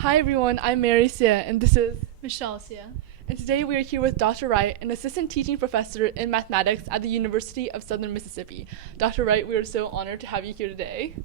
Hi everyone, I'm Mary Sia, and this is Michelle Sia. and today we are here with Dr. Wright, an assistant teaching professor in mathematics at the University of Southern Mississippi. Dr. Wright, we are so honored to have you here today.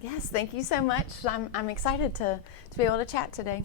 Yes, thank you so much. I'm excited to be able to chat today.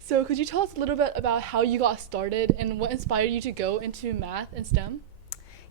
So, could you tell us a little bit about how you got started and what inspired you to go into math and STEM?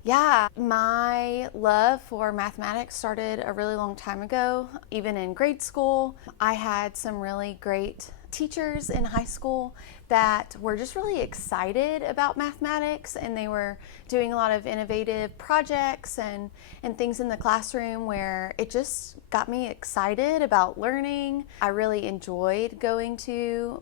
Yeah, my love for mathematics started a really long time ago. Even in grade school, I had some really great teachers in high school that were just really excited about mathematics, and they were doing a lot of innovative projects and things in the classroom where it just got me excited about learning. I really enjoyed going to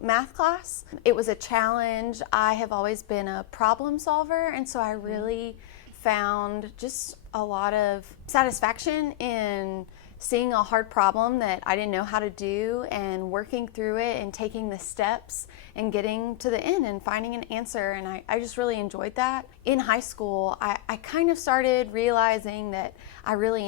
math class. It was a challenge. I have always been a problem solver, and so I really found just a lot of satisfaction in seeing a hard problem that I didn't know how to do and working through it and taking the steps and getting to the end and finding an answer. And I just really enjoyed that. In high school, I kind of started realizing that I really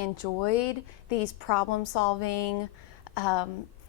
enjoyed these problem solving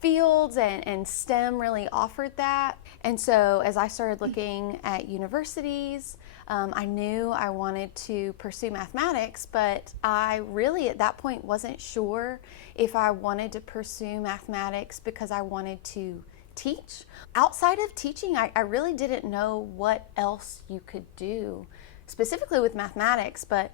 fields, and STEM really offered that. And so as I started looking at universities, I knew I wanted to pursue mathematics, but I really at that point wasn't sure if I wanted to pursue mathematics because I wanted to teach. Outside of teaching, I really didn't know what else you could do specifically with mathematics, but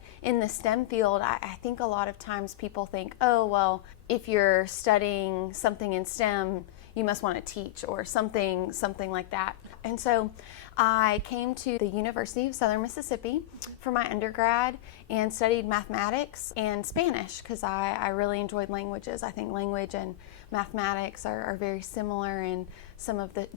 in the STEM field, I think a lot of times people think, oh, well, if you're studying something in STEM, you must want to teach or something like that. And so I came to the University of Southern Mississippi for my undergrad and studied mathematics and Spanish because I really enjoyed languages. I think language and mathematics are very similar in some of the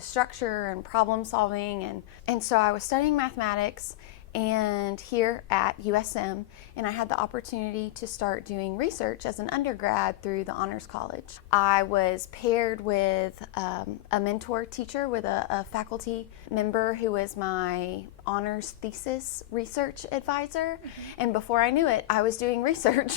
structure and problem solving. And so I was studying mathematics and here at USM, and I had the opportunity to start doing research as an undergrad through the Honors College. I was paired with a mentor teacher, with a faculty member who was my honors thesis research advisor, and before I knew it, I was doing research.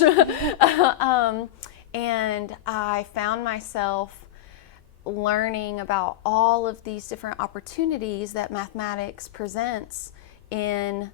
And I found myself learning about all of these different opportunities that mathematics presents in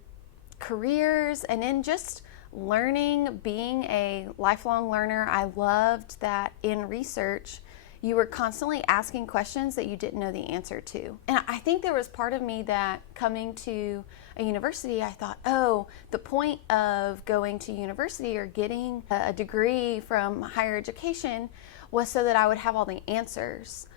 careers and in just learning, being a lifelong learner. I loved that in research you were constantly asking questions that you didn't know the answer to. And I think there was part of me that coming to a university, I thought, oh, the point of going to university or getting a degree from higher education was so that I would have all the answers.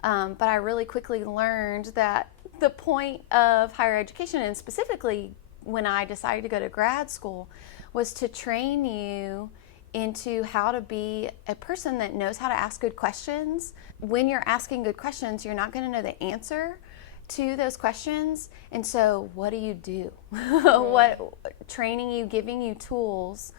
But I really quickly learned that the point of higher education, and specifically when I decided to go to grad school, was to train you into how to be a person that knows how to ask good questions. When you're asking good questions, you're not going to know the answer to those questions. And so what do? What training you, giving you tools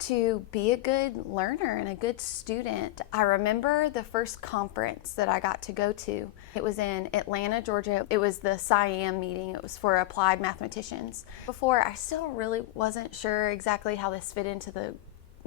to be a good learner and a good student. I remember the first conference that I got to go to. It was in Atlanta, Georgia. It was the SIAM meeting. It was for applied mathematicians. Before, I still really wasn't sure exactly how this fit into the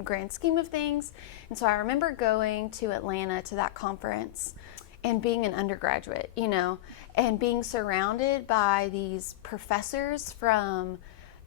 grand scheme of things. And so I remember going to Atlanta to that conference and being an undergraduate, and being surrounded by these professors from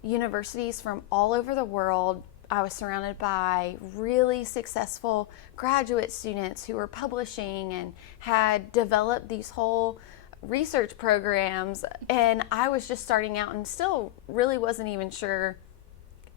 universities from all over the world. I was surrounded by really successful graduate students who were publishing and had developed these whole research programs. And I was just starting out and still really wasn't even sure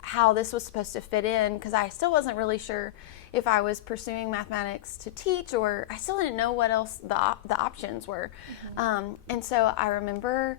how this was supposed to fit in, because I still wasn't really sure if I was pursuing mathematics to teach, or I still didn't know what else the options were. And so I remember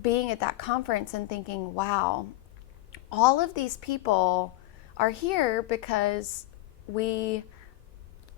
being at that conference and thinking, wow, all of these people are here because we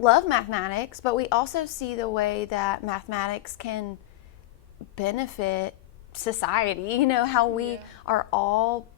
love mathematics, but we also see the way that mathematics can benefit society, how we are all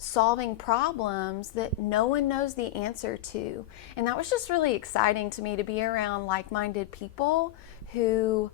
solving problems that no one knows the answer to. And that was just really exciting to me, to be around like-minded people who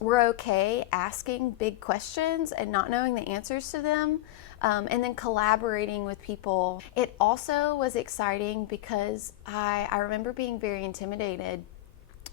we're okay asking big questions and not knowing the answers to them, and then collaborating with people. It also was exciting because I remember being very intimidated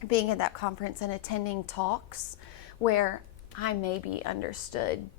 being at that conference and attending talks where I maybe understood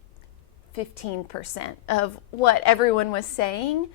15% of what everyone was saying.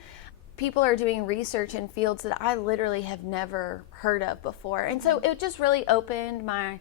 People are doing research in fields that I literally have never heard of before. And so it just really opened my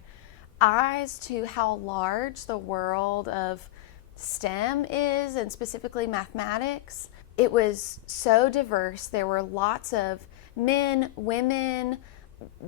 eyes to how large the world of STEM is, and specifically mathematics. It was so diverse. There were lots of men, women,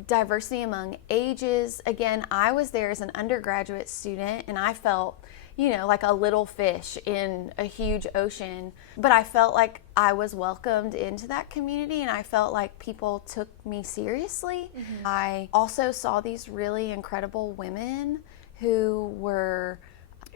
diversity among ages. Again, I was there as an undergraduate student, and I felt, like a little fish in a huge ocean. But I felt like I was welcomed into that community, and I felt like people took me seriously. Mm-hmm. I also saw these really incredible women who were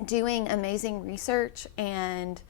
doing amazing research and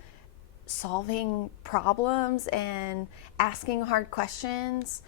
solving problems and asking hard questions.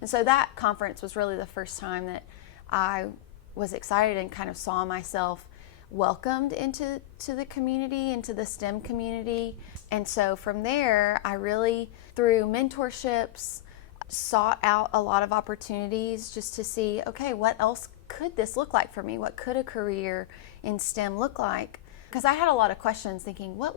And so that conference was really the first time that I was excited and kind of saw myself welcomed into the community, into the STEM community. And so from there, I really, through mentorships, sought out a lot of opportunities just to see, okay, what else could this look like for me? What could a career in STEM look like? Because I had a lot of questions thinking, what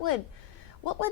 would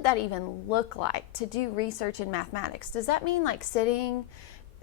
that even look like to do research in mathematics? Does that mean like sitting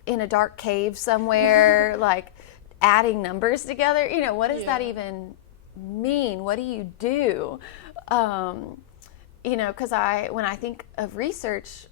in a dark cave somewhere, like adding numbers together? What does that even mean? What do you do? Because when I think of research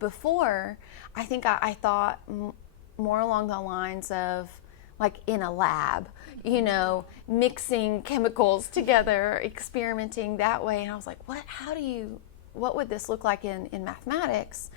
before, I think I thought more along the lines of like in a lab, mixing chemicals together, experimenting that way. And I was like, what would this look like in mathematics?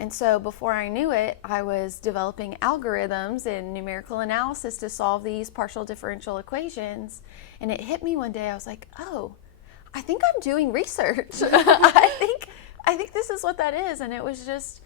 And so before I knew it, I was developing algorithms and numerical analysis to solve these partial differential equations. And it hit me one day, I was like, oh, I think I'm doing research. I think this is what that is. And it was just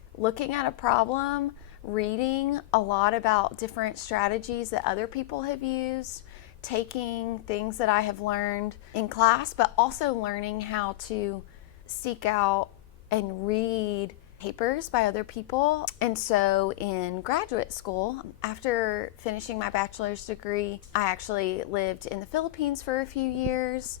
looking at a problem, reading a lot about different strategies that other people have used, taking things that I have learned in class, but also learning how to seek out and read papers by other people. And so in graduate school, after finishing my bachelor's degree, I actually lived in the Philippines for a few years,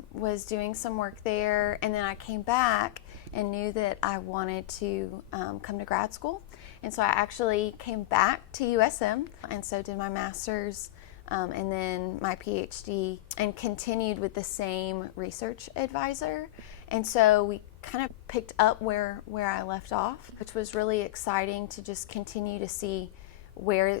was doing some work there, and then I came back and knew that I wanted to come to grad school. And so I actually came back to USM, and so did my master's and then my PhD, and continued with the same research advisor. And so we kind of picked up where I left off, which was really exciting to just continue to see where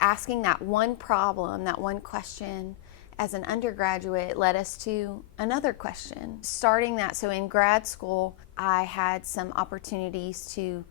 asking that one problem, that one question as an undergraduate led us to another question. Starting that, so in grad school, I had some opportunities to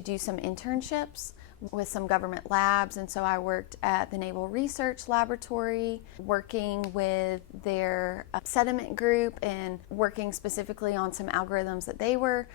do some internships with some government labs, and so I worked at the Naval Research Laboratory, working with their sediment group and working specifically on some algorithms that they were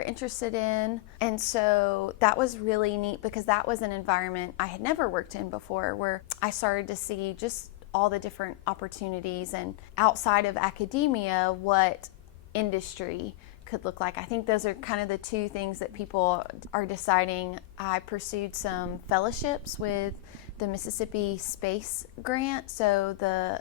interested in. And so that was really neat because that was an environment I had never worked in before, where I started to see just all the different opportunities and outside of academia what industry could look like. I think those are kind of the two things that people are deciding. I pursued some fellowships with the Mississippi Space Grant, so the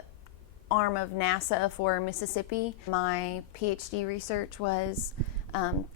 arm of NASA for Mississippi. My PhD research was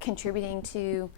contributing to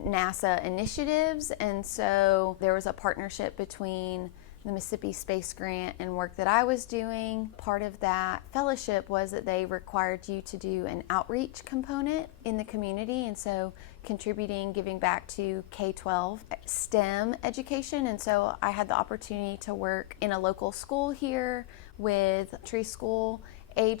NASA initiatives, and so there was a partnership between the Mississippi Space Grant and work that I was doing. Part of that fellowship was that they required you to do an outreach component in the community, and so contributing, giving back to K-12 STEM education. And so I had the opportunity to work in a local school here with tree school age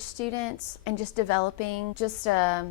students and just developing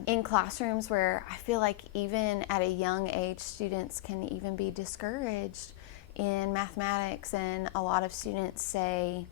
in classrooms where I feel like even at a young age students can even be discouraged in mathematics, and a lot of students say,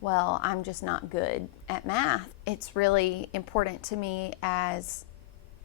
well, I'm just not good at math. It's really important to me as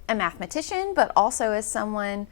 a mathematician, but also as someone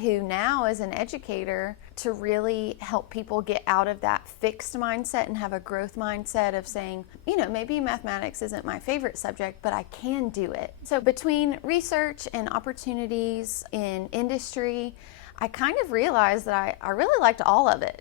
who now is an educator to really help people get out of that fixed mindset and have a growth mindset of saying, maybe mathematics isn't my favorite subject, but I can do it. So between research and opportunities in industry, I kind of realized that I really liked all of it.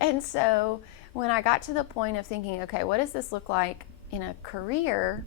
And so when I got to the point of thinking, okay, what does this look like in a career,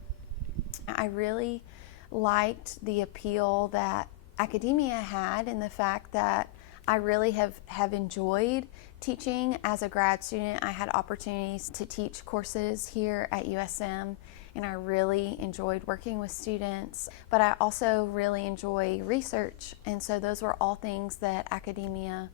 I really liked the appeal that academia had, and the fact that I really have enjoyed teaching as a grad student. I had opportunities to teach courses here at USM, and I really enjoyed working with students, but I also really enjoy research, and so those were all things that academia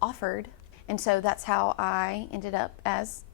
offered, and so that's how I ended up as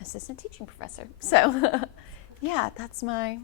assistant teaching professor. So yeah, that's my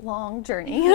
long journey.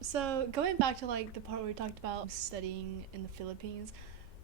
So going back to the part where we talked about studying in the Philippines,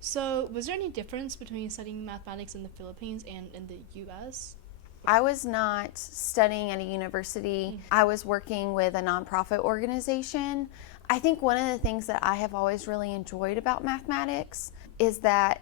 so was there any difference between studying mathematics in the Philippines and in the US? I was not studying at a university. I was working with a nonprofit organization. I think one of the things that I have always really enjoyed about mathematics is that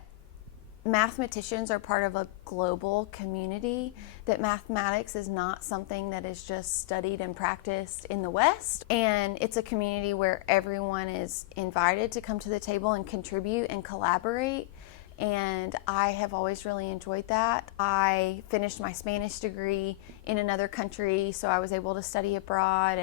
mathematicians are part of a global community, that mathematics is not something that is just studied and practiced in the West, and it's a community where everyone is invited to come to the table and contribute and collaborate, and I have always really enjoyed that. I finished my Spanish degree in another country, so I was able to study abroad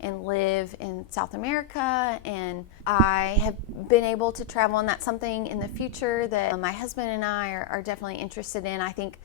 and live in South America, and I have been able to travel, and that's something in the future that my husband and I are definitely interested in. I think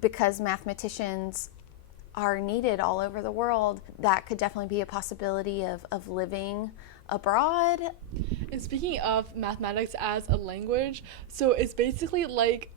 because mathematicians are needed all over the world, that could definitely be a possibility of living abroad. And speaking of mathematics as a language, so it's basically like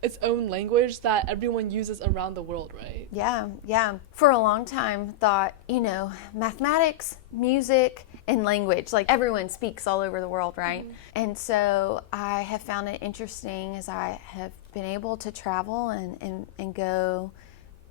its own language that everyone uses around the world, right? Yeah. For a long time, thought, mathematics, music, and language, like everyone speaks all over the world, right? Mm-hmm. And so I have found it interesting as I have been able to travel and go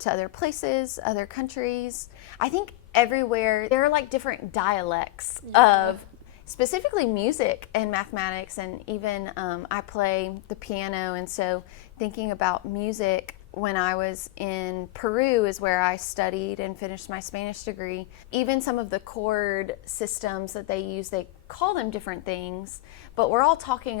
to other places, other countries. I think everywhere there are different dialects of specifically music and mathematics, and even I play the piano, and so thinking about music, when I was in Peru is where I studied and finished my Spanish degree. Even some of the chord systems that they use, they call them different things, but we're all talking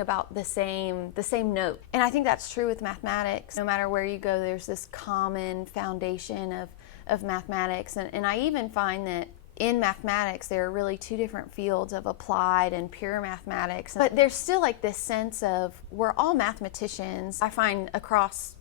about the same note. And I think that's true with mathematics. No matter where you go, there's this common foundation of mathematics. And I even find that in mathematics, there are really two different fields of applied and pure mathematics. But there's still this sense of we're all mathematicians. I find across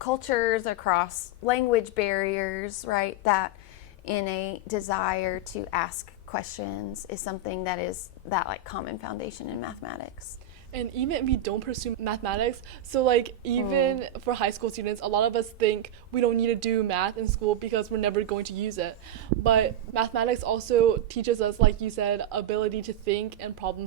cultures, across language barriers, right, that innate desire to ask questions is something that is that common foundation in mathematics. And even if we don't pursue mathematics, so even for high school students, a lot of us think we don't need to do math in school because we're never going to use it. But mathematics also teaches us, like you said, ability to think and problem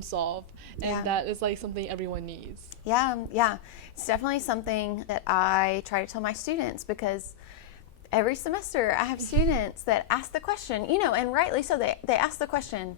solve. And that is something everyone needs. Yeah. It's definitely something that I try to tell my students, because every semester I have students that ask the question, and rightly so, they ask the question,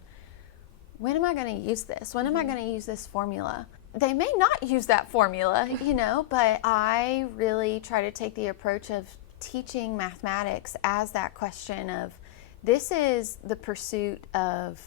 when am I going to use this? When am I going to use this formula? They may not use that formula, but I really try to take the approach of teaching mathematics as that question of, this is the pursuit of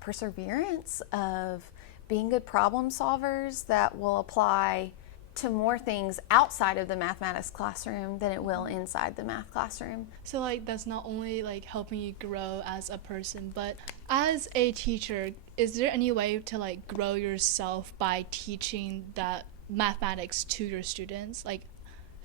perseverance, of being good problem solvers that will apply to more things outside of the mathematics classroom than it will inside the math classroom. So that's not only helping you grow as a person, but as a teacher, is there any way to grow yourself by teaching that mathematics to your students?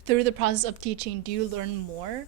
Through the process of teaching, do you learn more?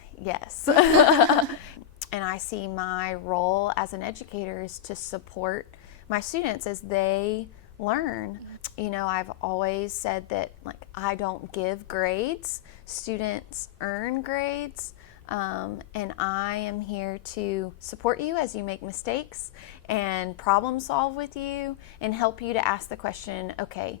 Yes. And I see my role as an educator is to support my students as they learn. I've always said that I don't give grades, students earn grades, and I am here to support you as you make mistakes and problem solve with you and help you to ask the question, okay,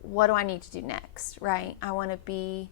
what do I need to do next, right? I want to be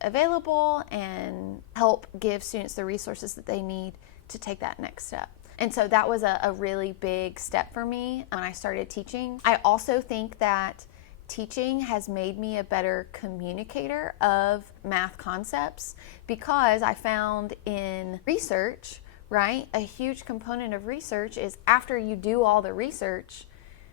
available and help give students the resources that they need to take that next step. And so that was a really big step for me when I started teaching. I also think that teaching has made me a better communicator of math concepts, because I found in research, right, a huge component of research is after you do all the research,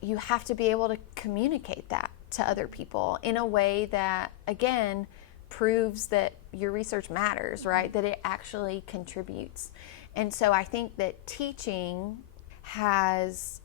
you have to be able to communicate that to other people in a way that, again, proves that your research matters, right? That it actually contributes. And so I think that teaching has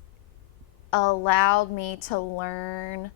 allowed me to learn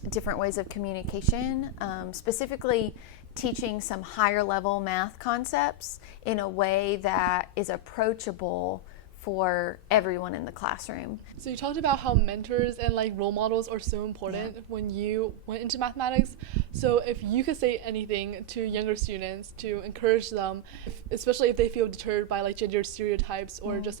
different ways of communication, specifically teaching some higher level math concepts in a way that is approachable for everyone in the classroom. So you talked about how mentors and like role models are so important when you went into mathematics. So if you could say anything to younger students to encourage them, especially if they feel deterred by like gender stereotypes or just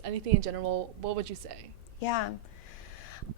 anything in general, what would you say? Yeah,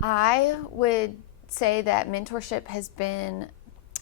I would say that mentorship has been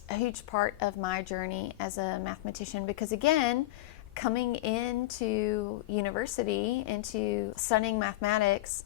a huge part of my journey as a mathematician, because again, coming into university, into studying mathematics,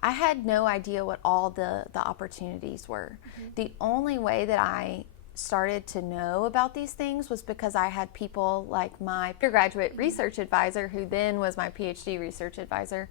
I had no idea what all the opportunities were. The only way that I started to know about these things was because I had people like my undergraduate research advisor, who then was my PhD research advisor,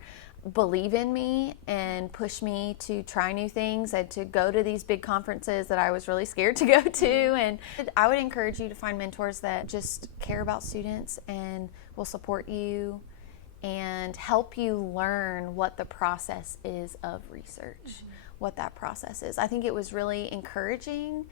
believe in me and push me to try new things and to go to these big conferences that I was really scared to go to. And I would encourage you to find mentors that just care about students and will support you and help you learn what the process is of research, what that process is. I think it was really encouraging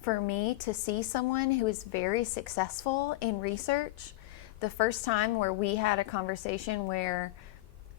for me to see someone who is very successful in research. The first time where we had a conversation where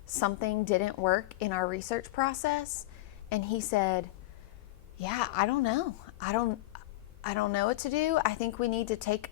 something didn't work in our research process, and he said, yeah, I don't know. I don't know what to do. I think we need to take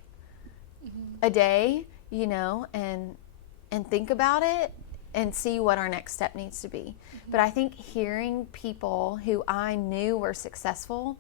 a day, and think about it and see what our next step needs to be. But I think hearing people who I knew were successful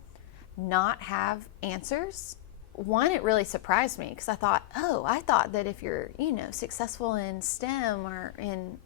not have answers, one, it really surprised me, because I thought that if you're, successful in STEM or in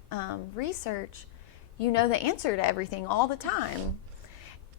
research, you know the answer to everything all the time.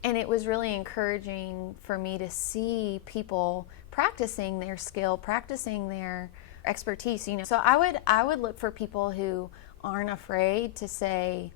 And it was really encouraging for me to see people practicing their skill, practicing their expertise. So I would look for people who aren't afraid to say,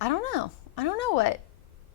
I don't know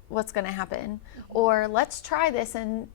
what's going to happen, or let's try this and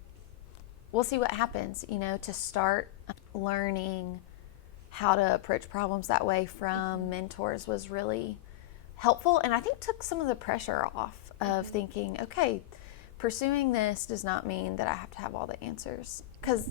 we'll see what happens, to start learning how to approach problems that way from mentors was really helpful, and I think took some of the pressure off of thinking, okay, pursuing this does not mean that I have to have all the answers, because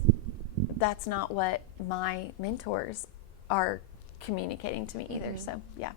that's not what my mentors are communicating to me either. So yeah.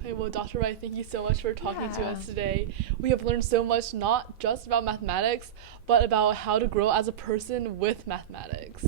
Okay, well, Dr. Wright, thank you so much for talking to us today. We have learned so much, not just about mathematics, but about how to grow as a person with mathematics.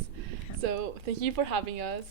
So thank you for having us,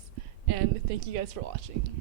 and thank you guys for watching.